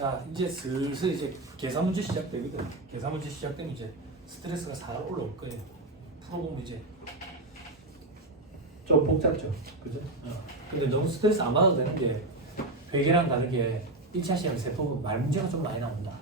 자, 이제 슬슬 이제 계산 문제 시작되거든. 계산 문제 시작되면 이제 스트레스가 살아 올라올 거예요. 풀어보면 이제 좀 복잡죠, 그죠? 근데 너무 스트레스 안 받아도 되는 게 회계랑 다르게 1차 시험 세법은 말 문제가 좀 많이 나온다.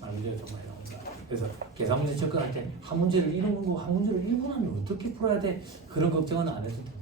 말 문제가 좀 많이 나온다. 그래서 계산 문제 접근할 때 한 문제를 1분 고 한 문제를 1분 하면 어떻게 풀어야 돼? 그런 걱정은 안 해도 된다.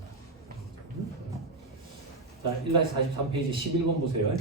자, 1-43페이지 11번 보세요.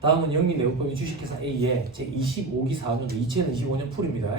다음은 영리내역법인 주식회사 A의 제25기 4년도 2025년 풀입니다.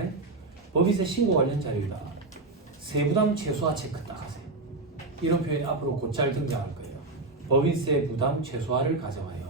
법인세 신고 관련 자료이다. 세부담 최소화 체크 딱 하세요. 이런 표현이 앞으로 곧잘 등장할 거예요. 법인세 부담 최소화를 가정하여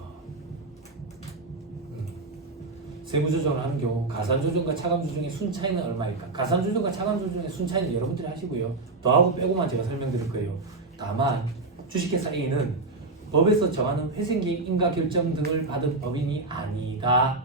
세부 조정을 하는 경우 가산 조정과 차감 조정의 순차이는 얼마일까? 가산 조정과 차감 조정의 순차이는 여러분들이 하시고요. 더하고 빼고만 제가 설명드릴 거예요. 다만 주식회사 A는 법에서 정하는 회생계획 인가 결정 등을 받은 법인이 아니다.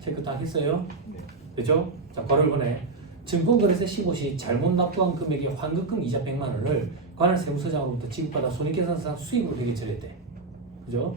체크 딱 했어요? 네. 그죠? 자, 괄호를 보내. 증권거래세 신고 시 잘못 납부한 금액의 환급금 이자 100만 원을 관할 세무서장으로부터 지급받아 손익계산상 수익으로 회계 처리했대. 그죠?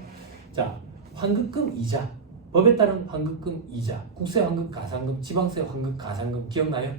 자, 환급금 이자. 법에 따른 환급금 이자, 국세 환급 가산금, 지방세 환급 가산금 기억나요?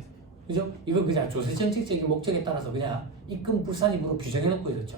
그죠? 이거 그냥 조세 정책적인 목적에 따라서 그냥 입금 불산입으로 규정해 놓고 있었죠.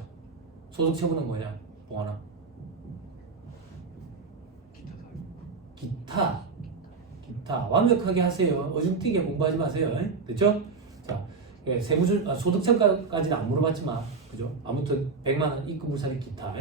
소득 처분은 뭐냐? 봉하나? 기타. 완벽하게 하세요. 어중뛰게 공부하지 마세요. 됐죠? 자, 소득청까지는 안 물어봤지만, 그죠? 아무튼 100만 원 입금 불산입 기타.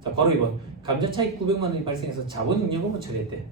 자, 바로 2번. 감자 차익 900만 원이 발생해서 자본잉여금을 처리했대.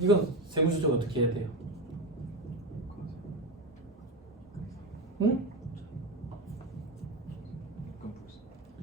이건 세무조정 어떻게 해야 돼요? 응?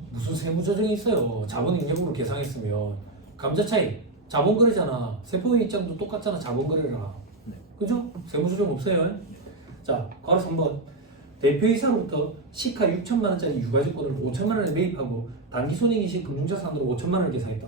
무슨 세무조정이 있어요? 자본잉여금으로 계산했으면 감자 차익 자본거래잖아. 세법의 입장도 똑같잖아. 자본거래랑. 네. 그죠? 세무조정 없어요. 자, 바로 3번. 대표이사로부터 시가 6천만 원짜리 유가증권을 5천만 원에 매입하고 단기 손익이 신 금융자산으로 5천만 원을 계산했다.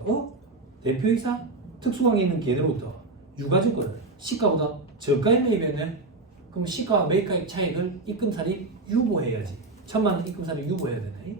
대표이사 특수관계 있는 걔들로부터 유가증권을 시가보다 저가에 매입했네. 그럼 시가와 매입가액 차익을 입금사리 유보해야지. 1천만 원 입금사리 유보해야 되네.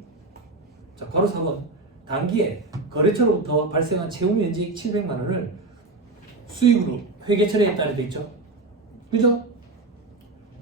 자, 바로 4번. 단기에 거래처로부터 발생한 채무면제익 700만 원을 수익으로 회계 처리에 따라 돼 있죠. 그죠?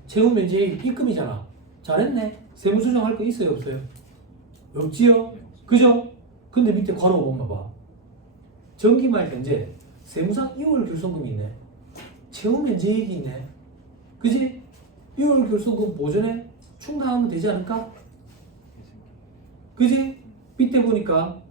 채무면제익 입금이잖아. 잘했네. 세무조정 할 거 있어요, 없어요? 없지요? 그죠? 근데 밑에 괄호 보면 봐봐. 정기말 현재 세무상 2월 결손금이 있네. 채무면제익이 있네. 그지? 2월 결손금 보전에 충당하면 되지 않을까? 그지? 밑에 보니까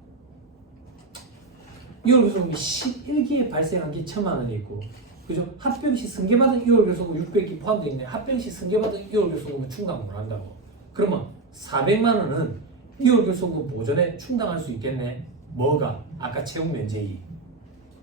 2월 결손금이 11기에 발생한 게 1,000만 원이 있고, 그죠? 합병 시 승계받은 2월 결손금 600기 포함되어 있네. 합병 시 승계받은 2월 결손금은 충당을 한다고. 그러면 400만 원은 2월 결손금 보전에 충당할 수 있겠네. 뭐가? 아까 채무 면제익.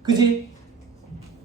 그지?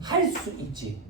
할 수 있지.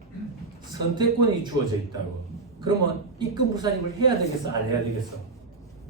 선택권이 주어져 있다고. 그러면 입금 불산입을 해야 되겠어? 안 해야 되겠어?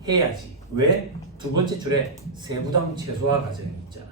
해야지. 왜? 두 번째 줄에 세부담 최소화 과정이 있잖아.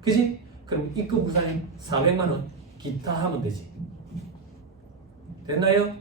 그지? 그럼 입금 불산입 400만 원 기타 하면 되지. 됐나요?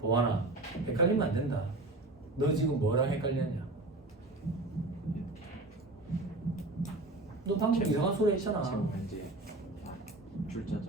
보아나, 헷갈리면 안 된다. 너 지금 뭐랑 헷갈렸냐? 너 방금 이상한 소리 했잖아. 지금 이제 줄자죠.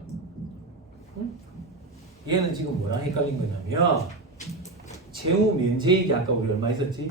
응? 얘는 지금 뭐랑 헷갈린 거냐면 채무 면제액이 아까 우리 얼마 있었지?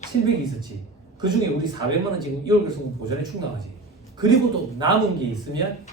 700이 있었지. 그 중에 우리 400만 원 지금 2월 결손금 보전에 충당하지. 그리고 또 남은 게 있으면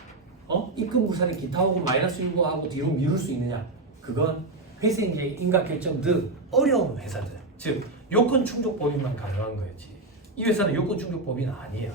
입금 불산이 기타 하고 마이너스 유보하고 뒤로 미룰 수 있느냐? 그건 회생계획 인가 결정 등 어려운 회사들, 즉 요건 충족 법인만 가능한 거였지. 이 회사는 요건 충족 법인 아니야.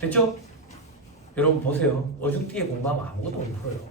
됐죠? 여러분 보세요. 어중뛰게 공부하면 아무것도 못 풀어요.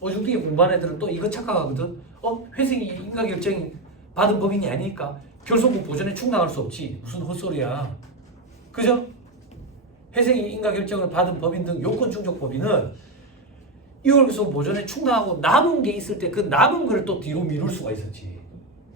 어중뛰게 공부하는 애들은 또 이거 착각하거든. 회생계획 인가 결정 받은 법인이 아니니까 결손금 보전에 충당할 수 없지. 무슨 헛소리야. 그죠? 회생계획 인가 결정을 받은 법인 등 요건 충족 법인은 2월 결손금 보전에 충당하고 남은 게 있을 때 그 남은 걸 또 뒤로 미룰 수가 있었지.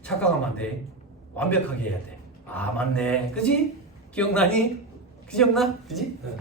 착각하면 안 돼. 완벽하게 해야 돼. 아, 맞네. 그지? 기억나니? 기억나? 그지? 응.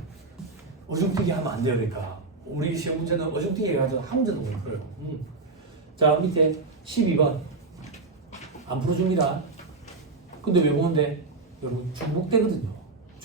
어중뛰게 하면 안 돼요. 그러니까 우리 시험 문제는 어중뛰게 해가지고 한 문제도 못 풀어요. 자, 밑에 12번 안 풀어줍니다. 근데 왜 보는데? 여러분 중복되거든요.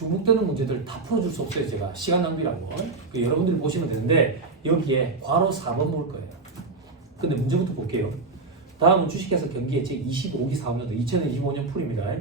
중복되는 문제들 다 풀어줄 수 없어요. 제가 시간 낭비라고. 여러분들이 보시면 되는데 여기에 괄호 4번 볼 거예요. 근데 문제부터 볼게요. 다음은 주식회사 경기의 제25기 사업년도 2025년 풀입니다.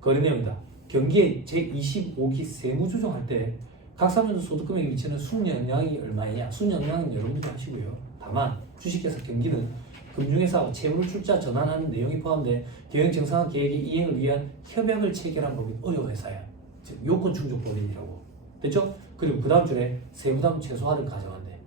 거래 내용이다. 경기의 제25기 세무조정할 때 각 사업년도 소득금액에 미치는 순영향이 얼마냐? 순영향은 여러분들이 하시고요. 다만 주식회사 경기는 금융회사와 채무를 출자 전환하는 내용이 포함돼 경영 정상화 계획의 이행을 위한 협약을 체결한 법이 어려운 회사야. 즉 요건 충족 법인이라고. 됐죠? 그리고 그 다음 줄에 세부담 최소화를 가정한대.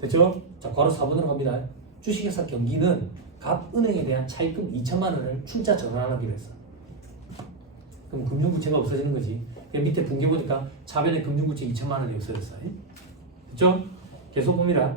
됐죠? 자, 괄호 4번으로 갑니다. 주식회사 경기는 각 은행에 대한 차입금 2천만 원을 출자 전환하기로 했어. 그럼 금융부채가 없어지는 거지. 밑에 분기 보니까 차변에 금융부채 2천만 원이 없어졌어. 됐죠? 계속 봅니다.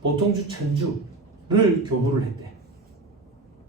보통주 천주를 교부를 했대.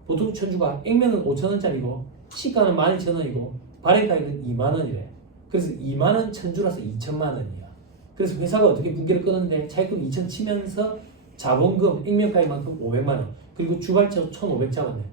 보통주 천주가 액면은 5천 원짜리고 시가는 12,000원이고 발행가액은 2만 원이래. 그래서 2만 원 천주라서 2천만 원이야. 그래서 회사가 어떻게 분기를 끊었는데 차입금 2천 치면서 자본금 액면가액만큼 500만 원 그리고 주발적 1,500 잡았네.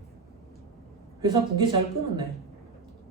회사 분기 잘 끊었네.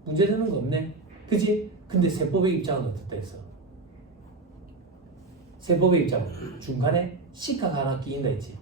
문제되는 거 없네. 그지? 근데 세법의 입장은 어떻다 했어? 세법의 입장은 중간에 시가가 하나 끼인다 했지.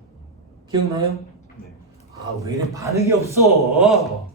기억나요? 네. 아, 왜 이래 반응이 없어?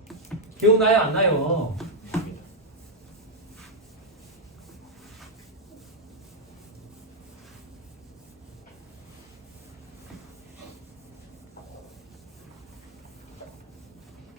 기억나요? 안 나요?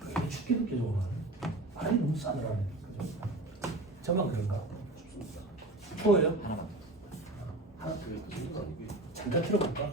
왜 춥게 좋아? 발이 너무 싸늘하네. 그죠? 저만 그런가? 추워요? 하나만. 하나 잠깐 틀어볼까?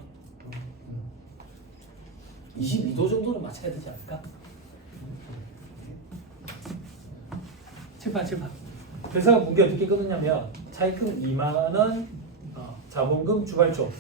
22도 정도는 맞춰야 되지 않을까? 제발. 회사가 분기 어떻게 끊었냐면 차입금 2만 원, 자본금 주발조.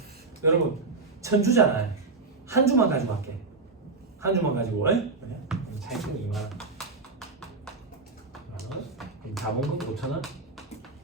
여러분 천주잖아요. 한 주만 가지고 할게. 한 주만 가지고 차입금 2만 원, 자본금 5천 원,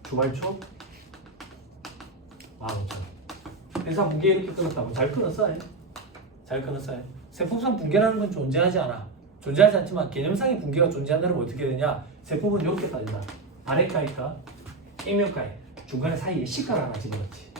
주발초 15,000원. 회사 분기 이렇게 끊었다고 잘 끊었어요. 잘 끊었어요. 세법상 분기라는 건 존재하지 않아. 존재하지 않지만 개념상의 분기가 존재한다면 어떻게 되냐? 세법은 이렇게 따진다. 발행가액과 액면가액 중간에 사이에 시가를 하나 집어넣지.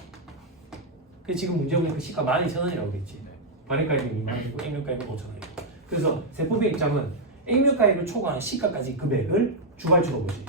그 지금 문제 보니까 시가 12,000원이라고 그랬지. 발행가액은 2만 원이고 액면가액은 5,000원이고. 그래서 세법의 입장은 액면가액을 초과한 시가까지 금액을 주발주로 보지.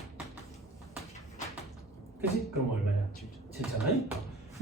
그치? 그럼 얼마냐? 7,000원.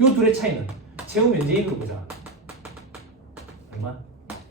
요 둘의 차이는 채무 면제액으로 보자. 얼마?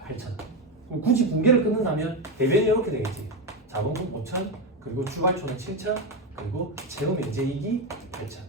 8,000원. 굳이 분기를 끊는다면 대변이 이렇게 되겠지. 자본금 5,000, 그리고 주발초는 7,000, 그리고 채무 면제액이 8,000.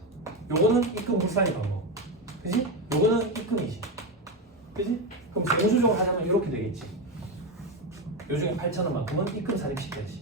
요거는 입금 불산이 방법. 그지? 요거는 입금이지. 그지? 그럼 세무 조정을 하자면 이렇게 되겠지. 요 중에 8,000원만큼은 입금 살입시켜야지.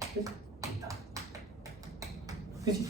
그지? 그지?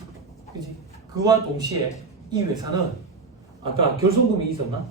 그지? 그와 동시에 이 회사는 아까 결손금이 있었나?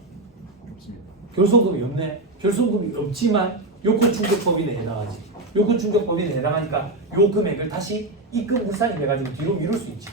없습니다. 결손금이 없네. 결손금이 없지만 요건충격법인에 해당하지. 요건충격법인에 해당하니까 요 금액을 다시 입금 불산이 돼가지고 뒤로 미룰 수 있지.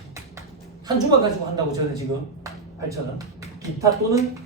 한 주만 가지고 한다고 저는 지금 8,000원. 기타 또는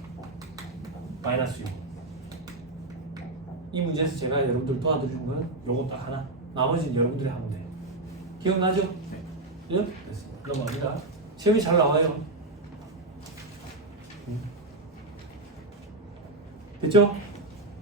마이너스 6. 이 문제에서 제가 여러분들 도와드리는 건 요거 딱 하나. 나머지는 여러분들이 하면 돼요. 기억나죠? 네. 예? 됐습니다. 넘어갑니다. 시험이 잘 나와요. 됐죠?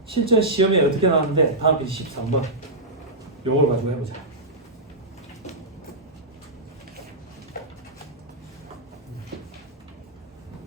실전 시험에 어떻게 나왔는데 다음 페이지 13번 요걸 가지고 해보자.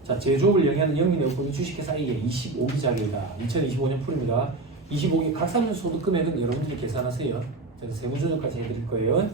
자, 제조업을 영위하는 영리내역법이 주식회사 A의 25기자료이다. 2025년 풀입니다. 25기 각 3년 소득 금액은 여러분들이 계산하세요. 그래서 세무조정까지 해드릴 거예요.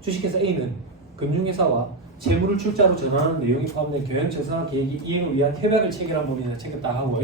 주식회사 A는 금융회사와 채무를 출자로 전환하는 내용이 포함된 경영 정상화 계획이 이행을 위한 협약을 체결한 법이다. 체결 딱 하고.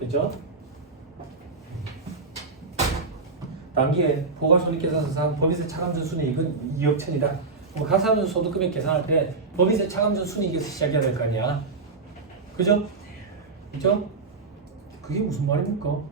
됐죠? 단기에 포괄손익계산서상 법인세 차감전 순이익은 2억 천이다. 각 3년 소득금액 계산할 때 법인세 차감전 순이익에서 시작해야 될 거 아니야. 그죠? 그죠? 그게 무슨 말입니까?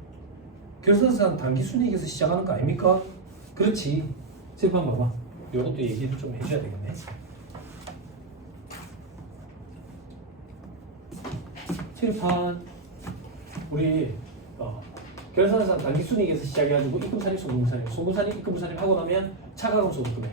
결산서상 단기 순이익에서 시작하는 거 아닙니까? 그렇지. 칠판 봐봐. 이것도 얘기를 좀 해줘야 되겠네. 칠판 우리 결산서상 단기 순이익에서 시작해가지고 입금산입, 송금산입, 송금산입, 입금산입 하고 나면 차가금 소득금액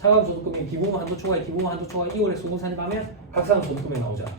차감 소득금액 기본 한도 초과에 기본 한도 초과 2월에 수급 산입하면 각사금 소득금액 나오잖아.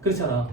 그렇잖아.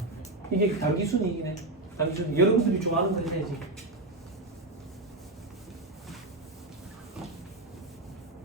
이게 단기 순이익이네. 단기 순이익. 여러분들이 좋아하는 거 해야지.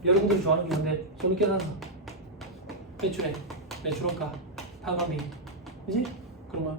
여러분들이 좋아하는 게 뭔데? 손익계산서. 매출액, 매출원가, 판관비. 그지? 그러면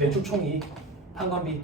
매출 총이익, 판관비,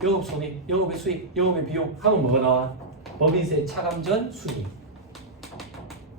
영업손익, 영업의 수익, 영업의 비용 하면 뭐가 나와? 법인세 차감 전 순이익.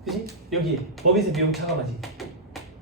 그지? 여기 법인세 비용 차감하지.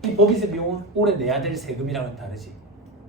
이 법인세 비용은 올해 내야 될 세금이랑은 다르지.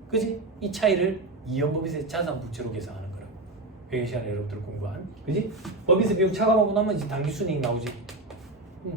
그지? 이 차이를 이연법인세 자산부채로 계산하는 거라고. 회계 시간에 여러분들 공부한. 그지? 법인세 비용 차감하고 나면 이제 당기순이익 나오지.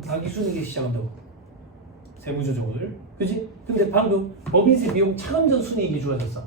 당기순이익이 시작한다고. 세무조정을. 그지? 근데 방금 법인세 비용 차감 전 순이익이 주어졌어.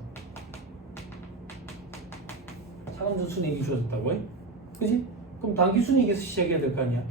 차감 전 순이익이 주어졌다고 해? 그지? 그럼 당기순이익에서 시작해야 될 거 아니야?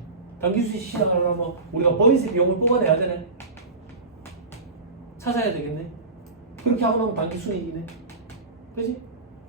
당기순이익 시작하려면 우리가 법인세 비용을 뽑아내야 되네. 찾아야 되겠네. 그렇게 하고 나면 당기순이익이네. 그지?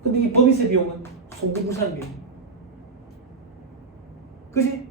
근데 이 법인세 비용은 송금불산 비용. 그지?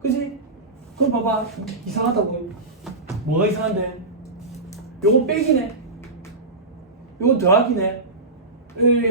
그지? 그럼 봐봐. 이상하다고. 뭐가 이상한데? 요거 빼기네. 요거 더하기네.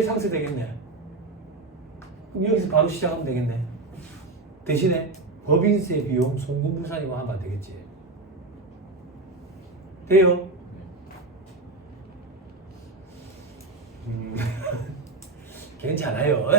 상세 되겠네. 그럼 여기서 바로 시작하면 되겠네. 대신에 법인세 비용 송금불산이고 하면 안 되겠지. 돼요? 괜찮아요.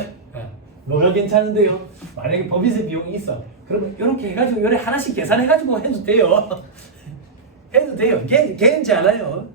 뭐가 괜찮은데요? 만약에 법인세 비용이 있어. 그러면 이렇게 해가지고 요래 하나씩 계산해가지고 해도 돼요. 해도 돼요. 괜찮아요.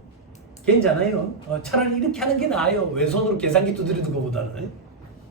괜찮아요. 차라리 이렇게 하는 게 나아요. 왼손으로 계산기 두드리는 것보다는.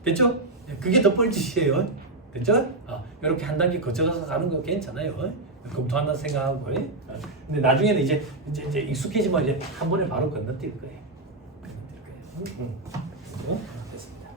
됐죠? 그게 더 뻘짓이에요. 됐죠? 이렇게 한 단계 거쳐가서 가는 거 괜찮아요. 검토한다 생각하고. 근데 나중에는 이제 익숙해지면 이제 한 번에 바로 건너뛸 거예요. 됐습니다.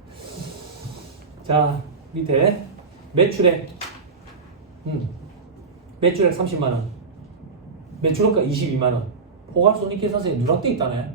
자, 밑에 매출액. 매출액 30만 원. 매출원가 22만 원. 포괄손익계산서에 누락돼 있다네.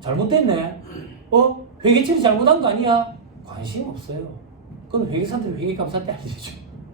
잘못됐네. 회계처리 잘못한 거 아니야? 관심 없어요. 그건 회계사한테 회계감사한테 알려줘.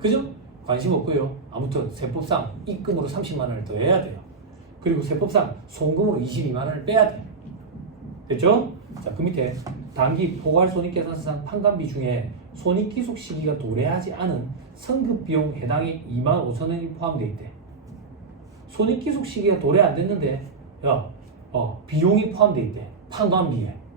그죠? 관심 없고요. 아무튼 세법상 입금으로 30만 원을 더 해야 돼요. 그리고 세법상 송금으로 22만 원을 빼야 돼. 됐죠? 자, 그 밑에 단기 포괄손익계산서상 판관비 중에 손익기속 시기가 도래하지 않은 성급비용 해당의 25,000원이 포함되어 있대. 손익기속 시기가 도래 안 됐는데 비용이 포함되어 있대. 판관비에.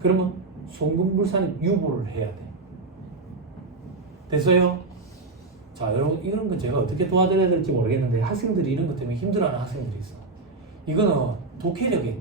그러면 송금불산입 유보를 해야 돼. 됐어요? 자, 여러분 이런 건 제가 어떻게 도와드려야 될지 모르겠는데 학생들이 이런 것 때문에 힘들어하는 학생들이 있어. 이거는 독해력의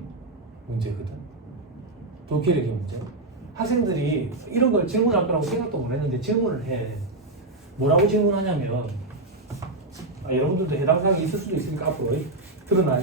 문제거든. 독해력의 문제. 학생들이 이런 걸 질문할 거라고 생각도 못 했는데 질문을 해. 뭐라고 질문하냐면 여러분들도 해당 사항이 있을 수도 있으니까 앞으로 들어놔.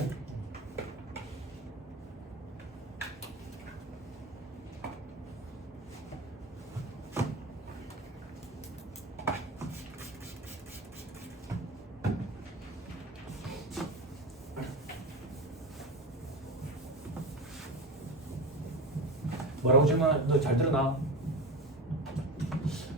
뭐라고 질문하? 너 잘 들어나?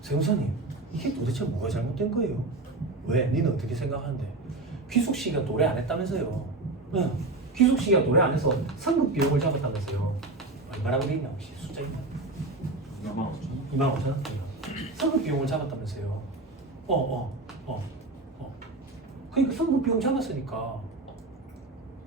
세무사님, 이게 도대체 뭐가 잘못된 거예요? 왜? 니는 어떻게 생각하는데? 귀속 시기가 도래 안 했다면서요? 응. 귀속 시기가 도래 안 해서 상급 비용을 잡았다면서요? 얼마라고 돼 있나 혹시 숫자 있나? 25,000원? 25,000원? 상급 비용을 잡았다면서요? 그러니까 상급 비용 잡았으니까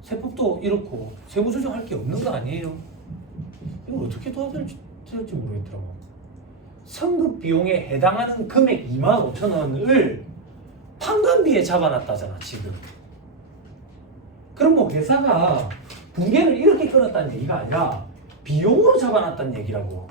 세법도 이렇고 세무조정할 게 없는 거 아니에요? 이걸 어떻게 도와드릴지 모르겠더라고. 상급 비용에 해당하는 금액 25,000원을 판관비에 잡아놨다잖아 지금. 그럼 뭐 회사가 붕괴를 이렇게 끊었다는 얘기가 아니라 비용으로 잡아놨다는 얘기라고.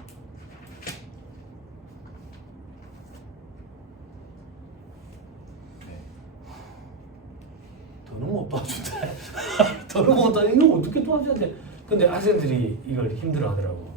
더는 못 도와준다. 더는 못 도와준다. 이거 어떻게 도와줘야 돼? 근데 학생들이 이걸 힘들어하더라고.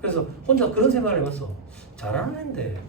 그래서 혼자 그런 생각을 해봤어. 잘하는 애인데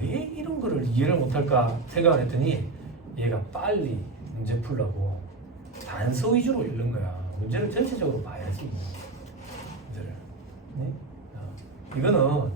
왜 이런 거를 이해를 못할까 생각을 했더니 얘가 빨리 문제 풀려고 단서 위주로 읽는 거야. 문제를 전체적으로 봐야지. 문제를. 네? 이거는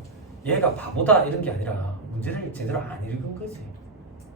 얘가 바보다 이런 게 아니라 문제를 제대로 안 읽은 거지.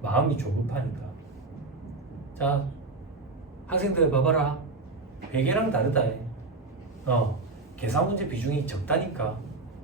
마음이 조급하니까. 자, 학생들 봐봐라. 회계랑 다르다. 계산 문제 비중이 적다니까.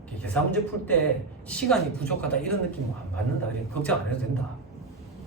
계산 문제 풀 때 시간이 부족하다 이런 느낌 안 받는다. 그러니까 걱정 안 해도 된다.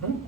응?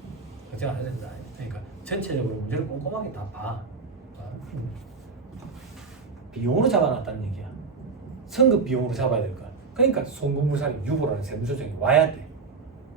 걱정 안 해도 된다. 그러니까 전체적으로 문제를 꼼꼼하게 다 봐. 비용으로 잡아놨다는 얘기야. 성급 비용으로 잡아야 될 거야. 그러니까 송금물살인 유보라는 세무조정이 와야 돼.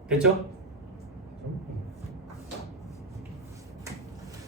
됐죠?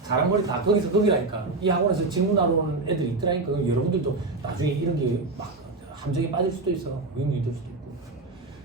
사람머리 다 거기서 거기라니까. 이 학원에서 질문하러 오는 애들이 있더라니까. 여러분들도 나중에 이런 게 막 함정에 빠질 수도 있어. 의문이 들 수도 있고.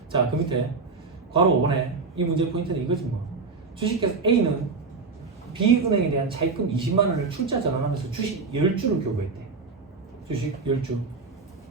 자, 그 밑에 괄호 5번에 이 문제 포인트는 이거지 뭐. 주식회사 A는 B은행에 대한 차입금 20만 원을 출자 전환하면서 주식 10주를 교부했대. 주식 10주.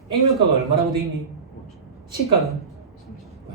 액면가가 얼마라고 돼 있니? 시가는?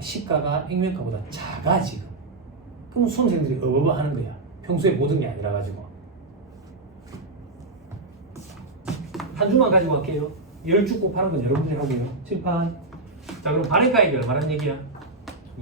시가가 액면가보다 작아 지금. 그럼 수험생들이 어버버 하는 거야. 평소에 모든 게 아니라 가지고. 한 주만 가지고 갈게요. 10주 곱하는 건 여러분들이 하고요. 칠판. 자, 그럼 발행가액이 얼마란 얘기야?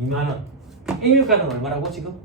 2만 원. 액면가는 얼마라고 지금?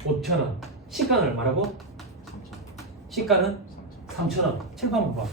5천 원. 시가는 얼마라고? 3천. 시가는 3,000원. 칠판 봐봐.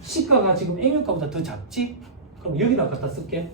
시가가 지금 액면가보다 더 작지? 그럼 여기다 갖다 쓸게.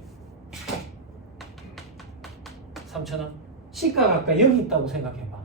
3,000원. 시가가 아까 여기 있다고 생각해봐.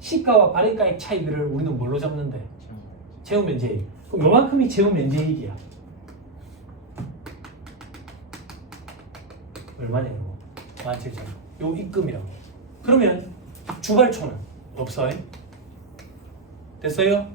시가와 발행가액 차이를 우리는 뭘로 잡는데? 채무 면제액. 그럼 요만큼이 채무 면제액이야. 얼마냐 이거? 17,000원. 요 입금이라고. 그러면 주발초는 없어. 됐어요?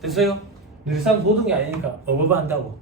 됐어요? 늘상 모든 게 아니니까 어버버 한다고.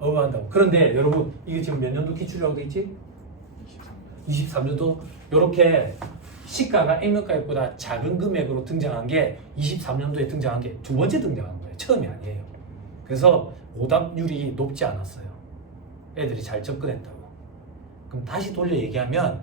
어버버 한다고. 그런데 여러분 이게 지금 몇 년도 기출이라고 돼 있지? 23년도. 요렇게 시가가 액면가액보다 작은 금액으로 등장한 게 23년도에 등장한 게 두 번째 등장한 거예요. 처음이 아니에요. 그래서 오답률이 높지 않았어요. 애들이 잘 접근했다고. 그럼 다시 돌려 얘기하면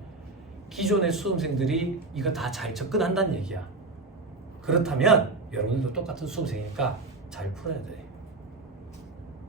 기존의 수험생들이 이거 다 잘 접근한다는 얘기야. 그렇다면 여러분들도 똑같은 수험생이니까 잘 풀어야 돼.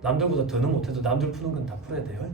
남들보다 더는 못해도 남들 푸는 건 다 풀어야 돼요.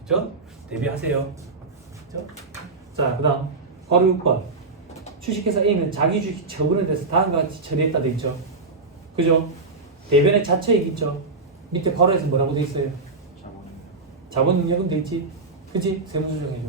그죠? 대비하세요. 그죠? 자, 그 다음 바로 6번. 주식회사 A는 자기 주식 처분에 대해서 다음과 같이 처리했다 돼 있죠. 그죠? 대변의 자처익 있죠. 밑에 괄호에서 뭐라고 돼 있어요? 자본 능력은 돼 있지. 그지? 세무조정해줘.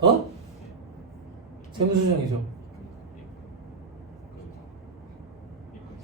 어? 세무조정해줘.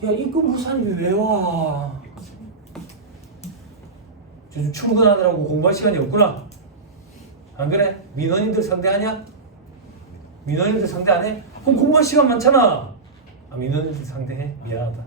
야, 입금 후산이 왜 와? 요즘 출근하느라고 공부할 시간이 없구나. 안 그래? 민원인들 상대하냐? 민원인들 상대 안 해? 그럼 공부할 시간 많잖아. 아, 민원인들 상대해? 미안하다.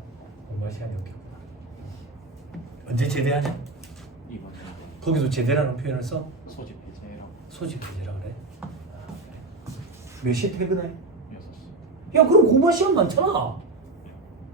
공부할 시간이 없겠구나. 언제 제대하냐? 이번 거기도 제대라는 표현을 써? 소집 해제라고. 소집 해제라 그래? 아, 그래. 몇 시에 퇴근해? 6시. 야, 그럼 공부할 시간 많잖아.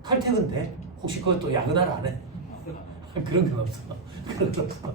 칼퇴근 돼? 혹시 그것도 야근하러 안 해? 그런 건 없어. 그런 건 없어.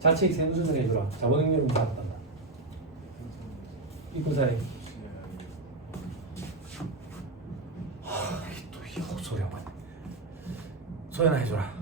자체익 세무조정 해주라. 자본능력은 받았다. 입금사례. 또 이거 소리 한 번. 소연아 해줘라.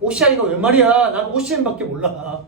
오시안이가 웬 말이야? 난 오시안밖에 몰라.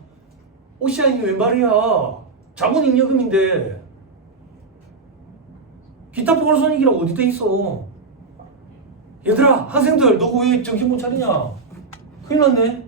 오시안이 웬 말이야? 자본잉여금인데 기타 포괄손익이라고 어디 돼 있어? 얘들아, 학생들 너 왜 정신 못 차리냐? 큰일 났네.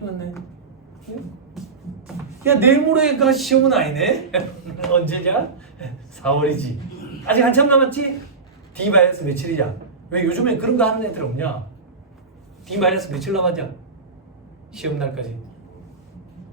큰일 났네. 야, 내일 모레가 시험은 아니네? 언제냐? 4월이지. 아직 한참 남았지? D 마이너스 며칠이냐? 왜 요즘에 그런 거 하는 애들 없냐? D 마이너스 며칠 남았냐? 시험 날까지.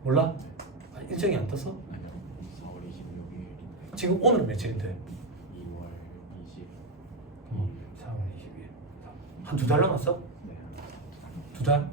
몰라? 아, 일정이 안 떴어? 4월 26일. 지금 오늘은 며칠인데? 2월 20일. 4월 20일. 한 두 달 남았어? 네. 두 달?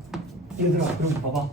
얘들아, 그럼 봐봐.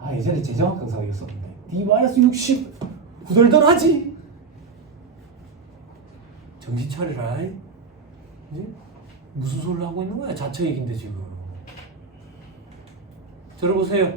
아, 예전에 재정학 강사였었는데 D-60 후덜덜하지? 정신 차리라. 이제 무슨 소리를 하고 있는 거야? 자처 얘긴데 지금. 들어보세요.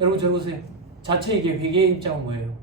여러분 들어보세요. 자처 얘기 회계의 입장은 뭐예요?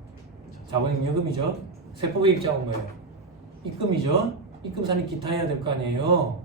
자본잉여금이죠. 세법의 입장은 뭐예요? 입금이죠. 입금사는 기타 해야 될 거 아니에요.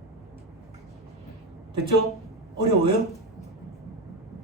됐죠? 어려워요?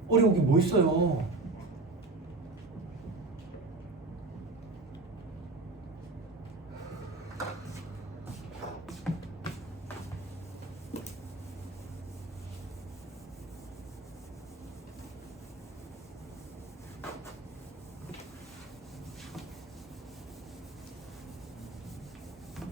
어려운 게 뭐 있어요?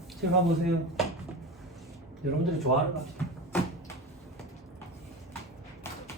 지금 한번 보세요. 여러분들이 좋아하는 거 합시다.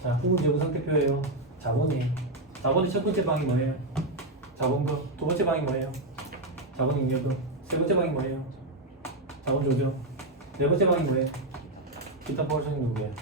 자, 구분 여부 상태표예요. 자본이 첫 번째 방이 뭐예요? 자본금. 두 번째 방이 뭐예요? 자본 잉여금. 세 번째 방이 뭐예요? 자본 조정. 네 번째 방이 뭐예요? 기타 포괄적인 누구예요?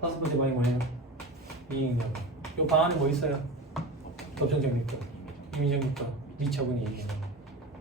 다섯 번째 방이 뭐예요? 이익잉여금. 요 방 안에 뭐 있어요? 법정적립금, 임의적립금, 미처분 이익잉여금.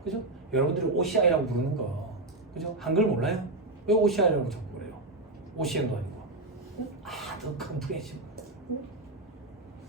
그죠? 여러분들이 OCI라고 부르는 거, 그죠? 한글 몰라요? 왜 OCI라고 자꾸 그래요? OCN도 아니고. 더 컴프레hensive.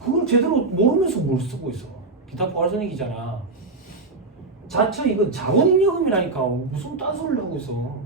그걸 제대로 모르면서 뭘 쓰고 있어. 기타 포괄선익이잖아. 자체 이거 자본잉여금이라니까. 무슨 딴소리를 하고 있어.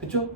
됐죠?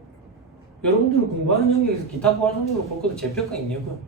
여러분들이 공부하는 영역에서 기타 포괄선익으로 볼 것도 재평가 잉여금,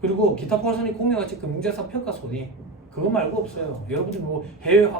그리고 기타 포괄선익 공매가치 금융자산 평가 손익, 그거 말고 없어요. 여러분들이 뭐 해외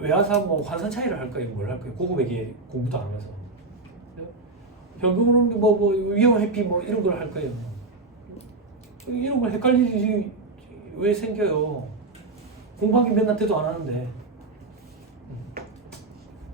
외화사 뭐 환산 차이를 할 거예요, 뭘 할 거예요? 고급회계 공부도 안 하면서 현금으로 뭐 위험 회피 뭐 이런 걸 할 거예요. 이런 걸 헷갈릴 일이 왜 생겨요? 공부하기 맨날 때도 안 하는데.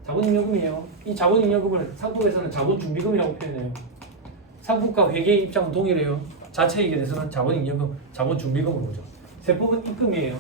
자본잉여금이에요. 이 자본잉여금을 상법에서는 자본준비금이라고 표현해요. 상품과 회계의 입장은 동일해요. 자체이익에 대해서는 자본잉여금, 자본준비금으로 보죠. 세법은 입금이에요.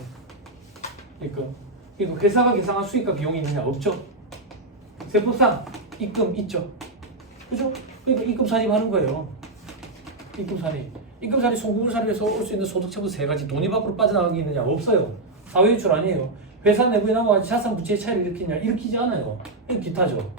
입금. 그리고 회사가 계상한 수익과 비용이 있느냐? 없죠. 세법상 입금 있죠. 그죠? 그러니까 입금 산입하는 거예요. 입금 산입. 입금 산입 송금을 산입해서 올 수 있는 소득처분 세 가지. 돈이 밖으로 빠져나가게 있느냐? 없어요. 사회유출 아니에요. 회사 내부에 남아가지고 자산 부채의 차이를 일으키냐? 일으키지 않아요. 이건 기타죠.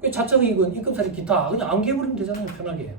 그 자적 이익은 입금 산입 기타. 그냥 암기해버리면 되잖아요. 편하게.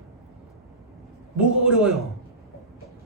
뭐가 어려워요?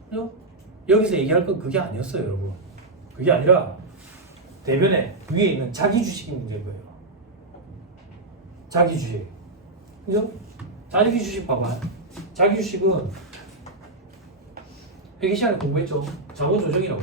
그죠? 여기서 얘기할 건 그게 아니었어요, 여러분. 그게 아니라 대변에 위에 있는 자기 주식이 문제인 거예요. 자기 주식. 그죠? 자기 주식 봐봐. 자기 주식은 회계 시간에 공부했죠. 자본 조정이라고.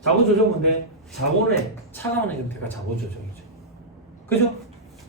자본 조정 뭔데? 자본의 차감하는 형태가 자본 조정이죠. 그죠?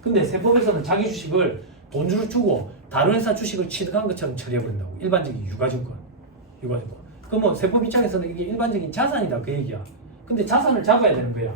근데 세법에서는 자기 주식을 돈주를 주고 다른 회사 주식을 취득한 것처럼 처리해버린다고. 일반적인 유가증권. 그럼 뭐 세법 입장에서는 이게 일반적인 자산이다 그 얘기야. 근데 자산을 잡아야 되는 거야.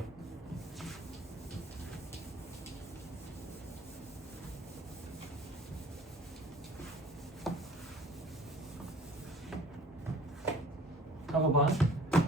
잠깐만.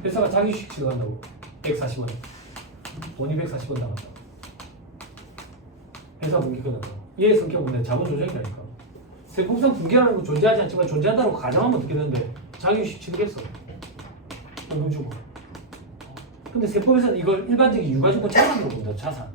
회사가 자기 주식 취득한다고. 140원. 돈이 140원 나간다. 회사 분기 끝났다. 얘의 성격 뭔데? 자본 조정이라니까. 세법상 분기라는 거 존재하지 않지만 존재한다고 가정하면 어떻게 되는데? 자기 주식 취득했어. 연금 주고. 근데 세법에서는 이걸 일반적인 유가증권 자산으로 본다. 자산.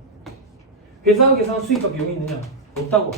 회사가 계산한 수익과 비용이 있느냐? 없다고.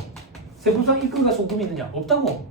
세법상 입금과 송금이 있느냐? 없다고.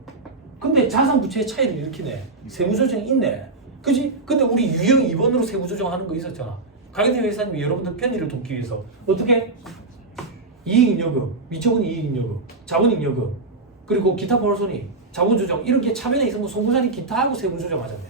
근데 자산 부채의 차이를 일으키네. 세무조정이 있네. 그지? 근데 우리 유형 2번으로 세무조정하는 거 있었잖아. 가게대 회사님이 여러분들 편의를 돕기 위해서 어떻게? 이익잉여금, 미처분 이익잉여금, 자본잉여금, 그리고 기타 포괄손익, 자본조정 이런 게 차변에 있으면 송금산이 기타하고 세무조정하자며,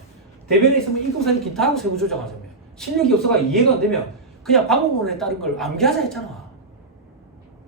대변에 있으면 입금산이 기타하고 세무조정하자며. 실력이 없어가 이해가 안 되면 그냥 방법론에 따른 걸 암기하자 했잖아.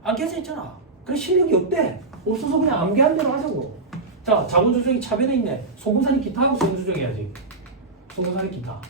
암기하자 했잖아. 그래 실력이 없대. 없어서 그냥 암기한 대로 하자고. 자, 자본조정이 차변에 있네. 송금산이 기타하고 세무조정해야지. 송금산이 기타.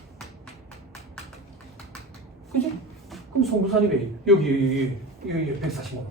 그지? 그럼 송금산이 왜 여기 140만 원.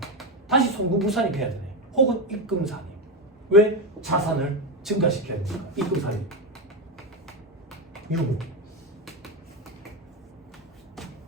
다시 송금부산입 해야 되네. 혹은 입금산입. 왜? 자산을 증가시켜야 되니까. 입금산입. 유무.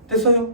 됐어요?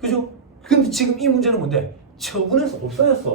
그죠? 근데 지금 이 문제는 뭔데? 처분해서 없어졌어.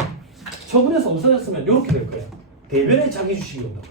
처분해서 없어졌으면 이렇게 될 거야. 대변의 자기 주식이 온다고.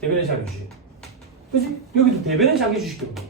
대변의 자기 주식. 그지? 여기도 대변의 자기 주식이 온다고.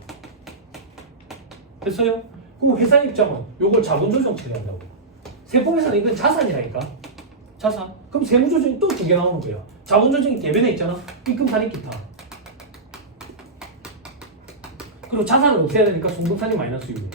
됐어요? 그럼 회사 입장은 이걸 자본조정 처리한다고. 세법에서는 이건 자산이라니까. 자산. 그럼 세무조정이 또 두 개 나오는 거야. 자본조정이 대변에 있잖아. 입금산이 기타. 그리고 자산을 없애야 되니까 송금산이 마이너스 6.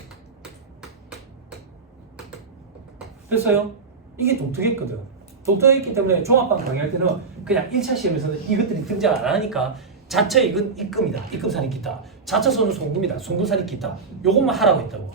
됐어요? 이게 독특했거든. 독특했기 때문에 종합반 강의할 때는 그냥 1차 시험에서는 이것들이 등장 안 하니까 자처 이건 입금이다. 입금산이 있다. 자처선은 송금이다. 송금산이 있다. 요것만 하라고 했다고.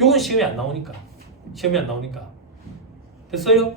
요건 시험에 안 나오니까. 시험에 안 나오니까. 됐어요?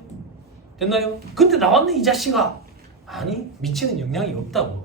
됐나요? 근데 나왔네 이 자식아. 아니 미치는 영향이 없다고.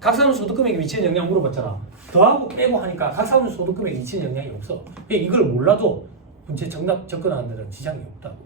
각사는 소득금액에 미치는 영향 물어봤잖아. 더하고 빼고 하니까 각사는 소득금액에 미치는 영향이 없어. 이걸 몰라도 문제 정답 접근하는 데는 지장이 없다고.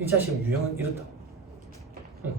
1차 시험 유형은 이렇다고. 응.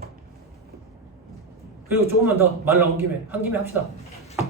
그리고 조금만 더 말 나온 김에 한 김에 합시다.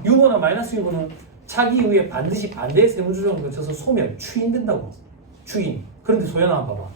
유보나 마이너스 유보는 차기 이후에 반드시 반대의 세무조정을 거쳐서 소멸, 추인된다고. 추인. 그런데 소연아 봐봐.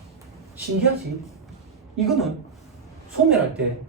신기하지? 이거는 소멸할 때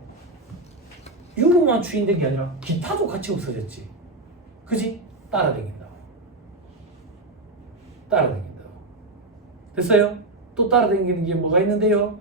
유보만 추인된 게 아니라 기타도 같이 없어졌지. 그지? 따라다닌다고. 따라다닌다고. 됐어요? 또 따라다니는 게 뭐가 있는데요?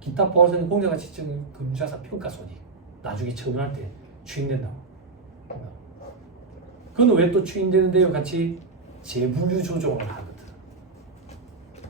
기타 포함해서 공정가치증 금융자산 평가손익. 나중에 처분할 때 추인된다고. 그건 왜 또 추인되는데요? 같이 재분류 조정을 하거든.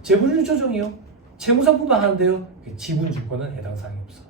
재분류 조정이요? 채무상품만 하는데요. 지분증권은 해당 사항이 없어.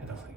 해당 사항이.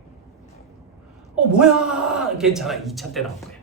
뭐야? 괜찮아. 2차 때 나올 거야.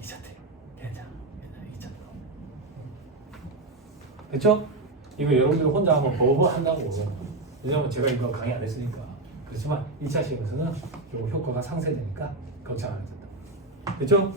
2차 때. 괜찮아. 2차 때 나올 거야. 됐죠? 이거 여러분들 혼자 한번 버버 한다고. 왜냐면 제가 이거 강의 안 했으니까. 그렇지만 1차 시험에서는 요 효과가 상쇄되니까 걱정 안 해도 된다. 됐죠?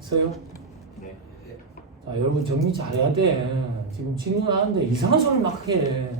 있어요? 네. 자, 여러분 정리 잘해야 돼. 지금 질문하는데 이상한 소리 막 해.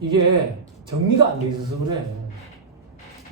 이게 정리가 안 돼 있어서 그래.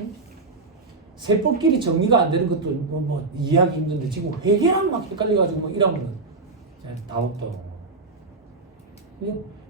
응? 세법끼리 정리가 안 되는 것도 뭐 이해하기 힘든데 지금 회계랑 막 헷갈려가지고 뭐 이러면은 다 없다고.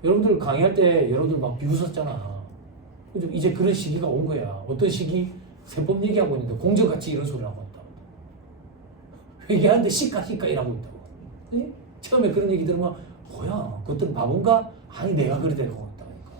여러분들 강의할 때 여러분들 막 비웃었잖아. 그죠? 이제 그런 시기가 온 거야. 어떤 시기? 세법 얘기하고 있는데 공정가치 이런 소리 하고 있다고. 회계하는데 시가 이라고 있다고. 예? 처음에 그런 얘기 들으면 뭐야? 그것들은 바본가? 아니 내가 그래 될것 같다니까.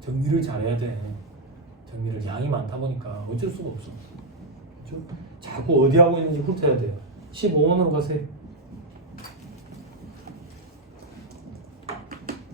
정리를 잘해야 돼. 정리를 양이 많다 보니까 어쩔 수가 없어. 그렇죠? 자꾸 어디 하고 있는지 훑어야 돼요. 15번으로 가세요.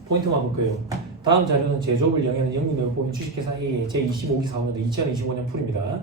포인트만 볼 거예요. 다음 자료는 제조업을 영위하는 영리내역법인 주식회사 A의 제25기 사업연도 2025년 풀입니다.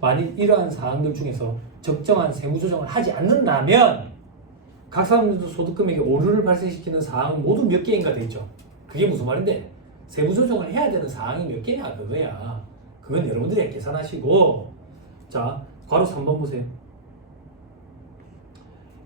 만일 이러한 사항들 중에서 적정한 세무조정을 하지 않는다면 각 사람들도 소득금액에 오류를 발생시키는 사항은 모두 몇 개인가 돼 있죠. 그게 무슨 말인데? 세무조정을 해야 되는 사항이 몇 개냐 그거야. 그건 여러분들이 계산하시고. 자, 괄호 3번 보세요.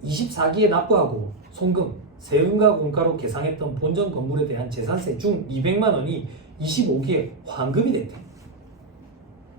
24기에 납부하고 송금, 세금과 공가로 계상했던 본전 건물에 대한 재산세 중 200만 원이 25기에 환급이 됐대.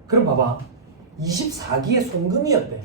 그럼 봐봐. 24기에 송금이었대.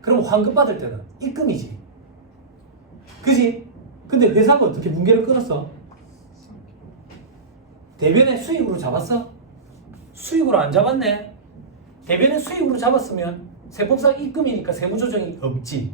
그럼 환급 받을 때는 입금이지. 그지? 근데 회사가 어떻게 뭉개를 끊었어? 대변에 수익으로 잡았어? 수익으로 안 잡았네. 대변에 수익으로 잡았으면 세법상 입금이니까 세무조정이 없지.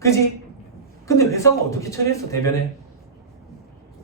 그지? 근데 회사가 어떻게 처리했어? 대변에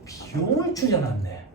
비용을 줄여놨네.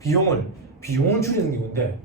비용을 줄이는 경우인데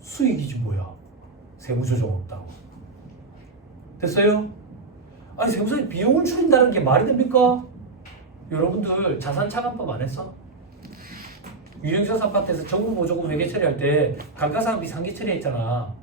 수익이지 뭐야. 세무조정 없다고. 됐어요? 아니 세무조정이 비용을 줄인다는 게 말이 됩니까? 여러분들 자산차감법 안 했어? 유형자산 아파트에서 정부보조금 회계 처리할 때 감가상각비 상기 처리했잖아.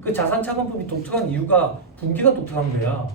그 자산차감법이 독특한 이유가 분기가 독특한 거야.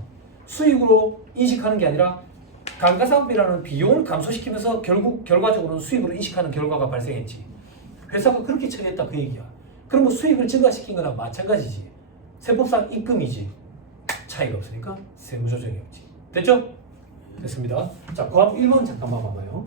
수익으로 인식하는 게 아니라 감가상각비라는 비용을 감소시키면서 결국 결과적으로는 수익으로 인식하는 결과가 발생했지. 회사가 그렇게 처리했다 그 얘기야. 그럼 뭐 수익을 증가시킨 거나 마찬가지지. 세법상 입금이지. 차이가 없으니까 세무조정이 없지. 됐죠? 됐습니다. 자, 그럼 1번 잠깐만 봐봐요.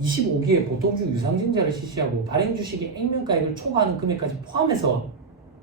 25기에 보통주 유상증자를 실시하고 발행주식의 액면가액을 초과하는 금액까지 포함해서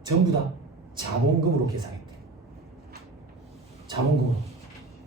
전부 다 자본금으로 계산했대. 자본금으로.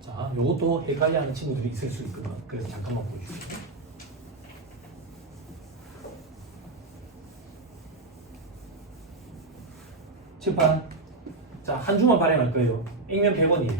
자, 요것도 헷갈려하는 친구들이 있을 수 있거든. 그래서 잠깐만 보여주세요. 칠판. 자, 한 주만 발행할 거예요. 액면 100원이에요.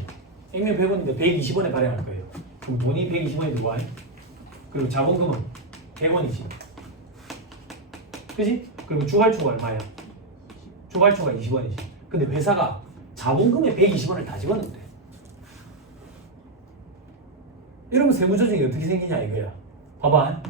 액면 100원인데 120원에 발행할 거예요. 그럼 돈이 120원이 들어와. 그리고 자본금은 100원이지. 그지? 그리고 주할초가 얼마야? 주할초가 20원이지. 근데 회사가 자본금에 120원을 다 집어넣는데 이러면 세무조정이 어떻게 생기냐 이거야. 봐봐.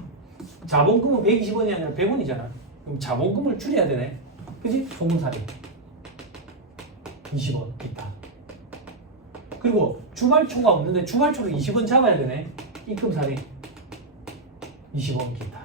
자본금은 120원이 아니라 100원이잖아. 그럼 자본금을 줄여야 되네. 그지? 송금사리 20원 있다. 그리고 주말초가 없는데 주말초를 20원 잡아야 되네. 입금사리 20원 있다.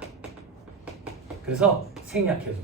그래서 생략해도 돼.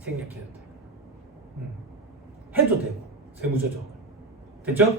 생략해도 돼. 해도 되고 세무조정. 됐죠?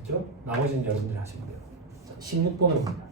됐죠? 나머지는 여러분들이 하시면 돼요. 자, 16번을 봅니다.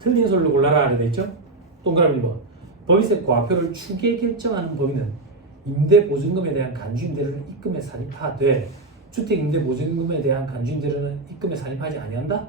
틀린 소리를 골라라 하게 되죠? 동그라미 1번. 법인세 과표를 추계 결정하는 범위는 임대보증금에 대한 간주임대료를 입금에 산입하되 주택임대보증금에 대한 간주임대료는 입금에 산입하지 아니한다?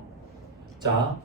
자,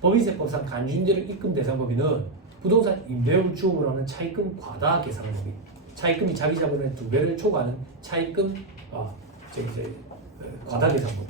법인세법상 간주임대료 입금 대상 범위는 부동산 임대료를 주업으로 하는 차입금 과다 계산 범위. 차입금이 자기 자본의 2배를 초과하는 차입금 과다 계산 범위.